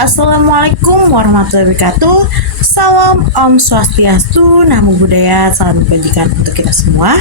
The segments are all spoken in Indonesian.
Assalamualaikum warahmatullahi wabarakatuh. Salam Om Swastiastu, Namo Buddhaya, salam kebajikan untuk kita semua.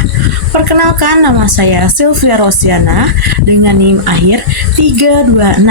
Perkenalkan, nama saya Sylvia Rosiana dengan NIM akhir 326.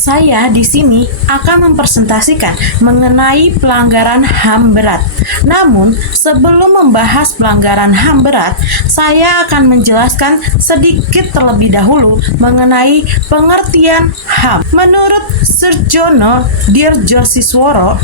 Saya di sini akan mempresentasikan mengenai pelanggaran HAM berat. Namun, sebelum membahas pelanggaran HAM berat, saya akan menjelaskan sedikit terlebih dahulu mengenai pengertian HAM. Menurut Surjono Dirjosisworo,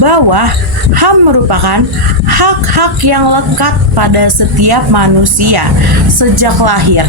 bahwa HAM merupakan hak-hak yang lekat pada setiap manusia sejak lahir,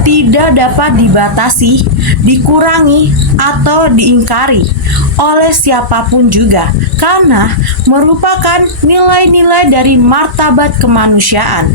tidak dapat dibatasi, dikurangi, atau diingkari oleh siapapun juga, karena merupakan nilai-nilai dari martabat kemanusiaan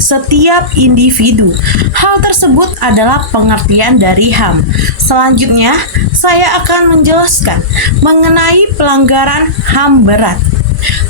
setiap individu. Hal tersebut adalah pengertian dari HAM. Selanjutnya, saya akan menjelaskan mengenai pelanggaran HAM berat.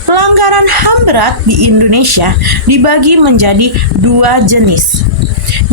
Pelanggaran HAM berat di Indonesia dibagi menjadi dua jenis,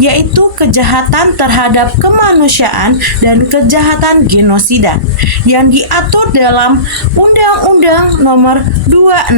yaitu kejahatan terhadap kemanusiaan dan kejahatan genosida yang diatur dalam Undang-Undang Nomor 26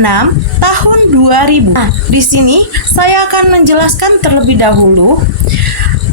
Tahun 2000. Nah, di sini saya akan menjelaskan terlebih dahulu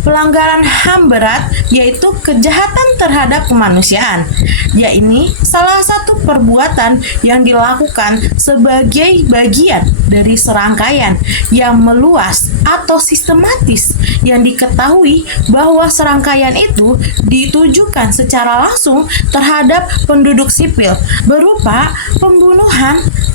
pelanggaran HAM berat, yaitu kejahatan terhadap kemanusiaan. Yaitu salah satu perbuatan yang dilakukan sebagai bagian dari serangkaian yang meluas atau sistematis, yang diketahui bahwa serangkaian itu ditujukan secara langsung terhadap penduduk sipil berupa pembunuhan,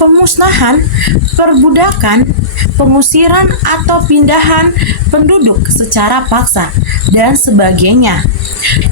pemusnahan, perbudakan, pengusiran atau pindahan penduduk secara paksa, dan sebagainya.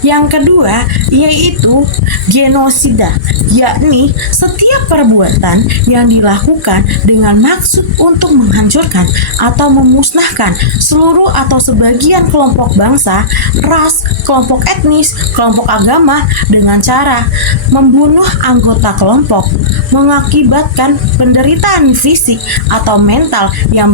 Yang kedua yaitu genosida, yakni setiap perbuatan yang dilakukan dengan maksud untuk menghancurkan atau memusnahkan seluruh atau sebagian kelompok bangsa, ras, kelompok etnis, kelompok agama dengan cara membunuh anggota kelompok, mengakibatkan penderitaan fisik atau mental yang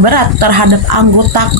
berat terhadap anggota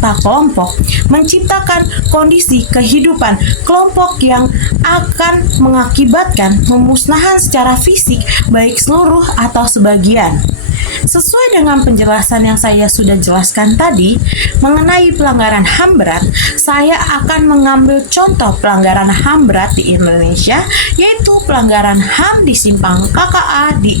kelompok, menciptakan kondisi kehidupan kelompok yang akan mengakibatkan pemusnahan secara fisik baik seluruh atau sebagian. Sesuai dengan penjelasan yang saya sudah jelaskan tadi mengenai pelanggaran HAM berat, saya akan mengambil contoh pelanggaran HAM berat di Indonesia, yaitu pelanggaran HAM di Simpang KKA di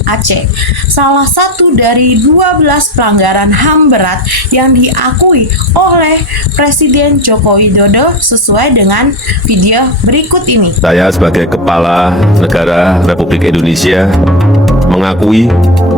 Aceh. Salah satu dari 12 pelanggaran HAM berat yang diakui oleh Presiden Joko Widodo sesuai dengan video berikut ini. Saya sebagai Kepala Negara Republik Indonesia mengakui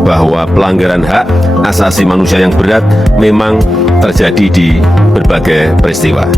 bahwa pelanggaran hak asasi manusia yang berat memang terjadi di berbagai peristiwa.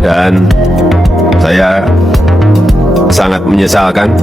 Dan saya sangat menyesalkan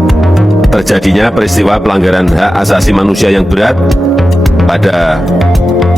terjadinya peristiwa pelanggaran hak asasi manusia yang berat pada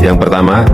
yang pertama,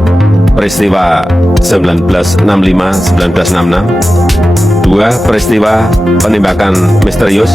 peristiwa 1965-1966, dua, peristiwa penembakan misterius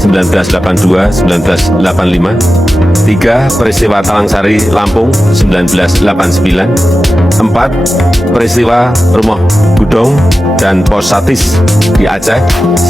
1982-1985, tiga, peristiwa Talangsari, Lampung 1989, empat, peristiwa Rumah Gudong dan Pos Satis di Aceh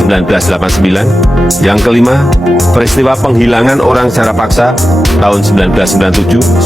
1989, yang kelima, peristiwa penghilangan orang secara paksa tahun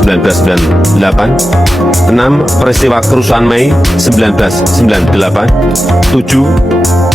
1997-1998, enam, peristiwa kerusuhan Mei 1998, tujuh,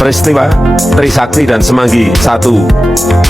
peristiwa Trisakti dan Semanggi 1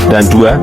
dan 2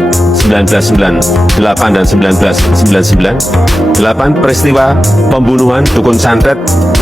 1998 dan 1999, 8 peristiwa pembunuhan Dukun Santet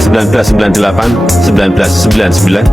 1998-1999,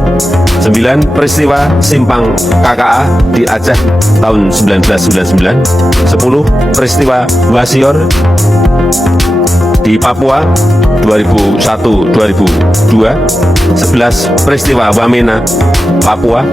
9 peristiwa Simpang KKA di Aceh tahun 1999, 10 peristiwa Wasior di Papua 2001-2002, 11 peristiwa Wamena Papua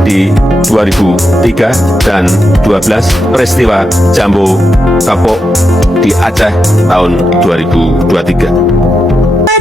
di 2003, dan 12 peristiwa Jambu Kapok di Aceh tahun 2023.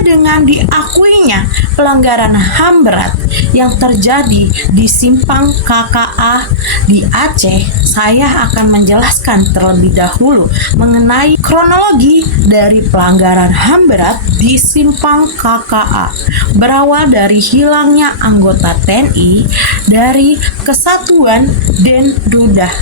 dengan diakuinya pelanggaran HAM berat yang terjadi di Simpang KKA di Aceh, saya akan menjelaskan terlebih dahulu mengenai kronologi dari pelanggaran HAM berat di Simpang KKA. Berawal dari hilangnya anggota TNI dari Kesatuan Dendudah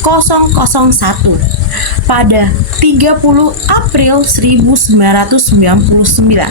001 pada 30 April 1999.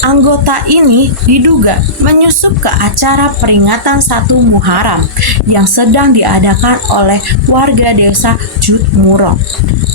Anggota ini diduga menyusup ke acara peringatan 1 Muharram yang sedang diadakan oleh warga desa Cutmurong.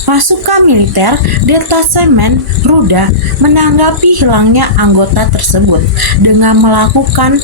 Pasukan militer Detasemen Ruda menanggapi hilangnya anggota tersebut dengan melakukan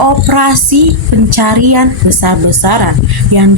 operasi pencarian besar-besaran yang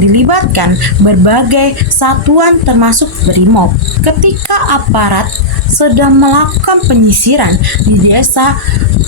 dilibatkan berbagai satuan termasuk BRIMOB. Ketika aparat sedang melakukan penyisiran di desa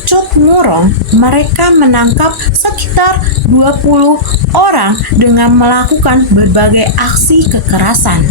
Cutmurong, mereka menangkap sekitar 20 orang dengan melakukan berbagai aksi kekerasan.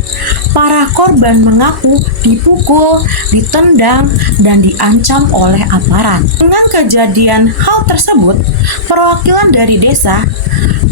Para korban mengaku dipukul, ditendang, dan diancam oleh aparat. Dengan kejadian hal tersebut, perwakilan dari desa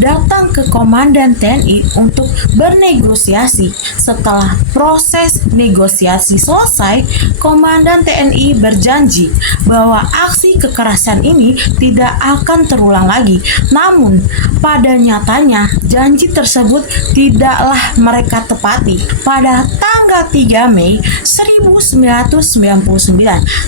datang ke Komandan TNI untuk bernegosiasi. Setelah proses negosiasi selesai, Komandan TNI berjanji bahwa aksi kekerasan ini tidak akan terulang lagi. Namun, pada nyatanya, janji tersebut tidaklah mereka tepati. Pada tanggal 3 Mei 1999,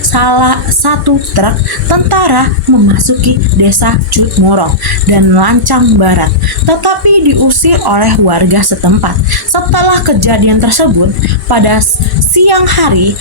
salah satu truk tentara memasuki desa Cutmurong dan Lancang Barat, tetapi diusir oleh warga setempat. Setelah kejadian tersebut, pada siang hari,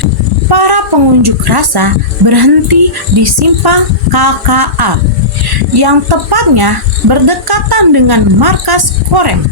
para pengunjuk rasa berhenti di Simpang KKA yang tepatnya berdekatan dengan markas Korem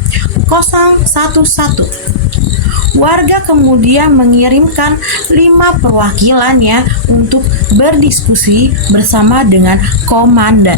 011. Warga kemudian mengirimkan 5 perwakilannya untuk berdiskusi bersama dengan komandan.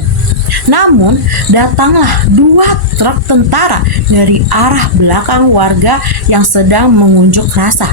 Namun, datanglah 2 truk tentara dari arah belakang warga yang sedang mengunjuk rasa.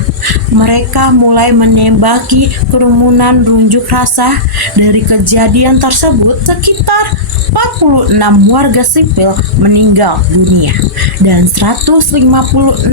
Mereka mulai menembaki kerumunan unjuk rasa. Dari kejadian tersebut, sekitar 46 warga sipil meninggal dunia dan 156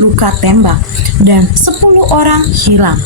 luka tembak dan 10 orang hilang.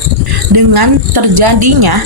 Dengan terjadinya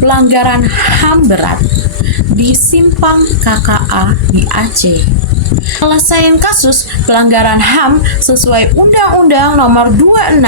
pelanggaran HAM berat di Simpang KKA di Aceh, penyelesaian kasus pelanggaran HAM sesuai Undang-Undang Nomor 26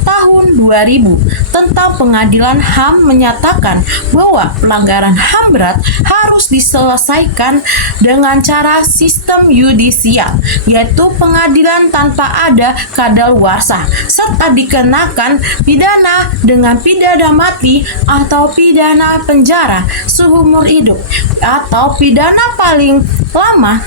Tahun 2000 tentang Pengadilan HAM menyatakan bahwa pelanggaran HAM berat harus diselesaikan dengan cara sistem yudisial, yaitu pengadilan tanpa ada kadaluarsa, serta dikenakan pidana dengan pidana mati atau pidana penjara seumur hidup atau pidana paling lama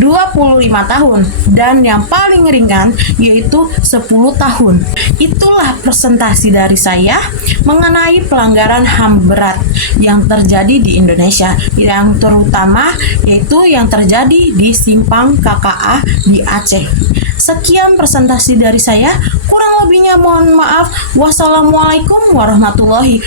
25 tahun dan yang paling ringan yaitu 10 tahun. Itulah presentasi dari saya mengenai pelanggaran HAM berat yang terjadi di Indonesia, yang terutama yaitu yang terjadi di Simpang KKA di Aceh. Sekian presentasi dari saya, kurang lebihnya mohon maaf. Wassalamualaikum warahmatullahi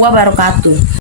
wabarakatuh.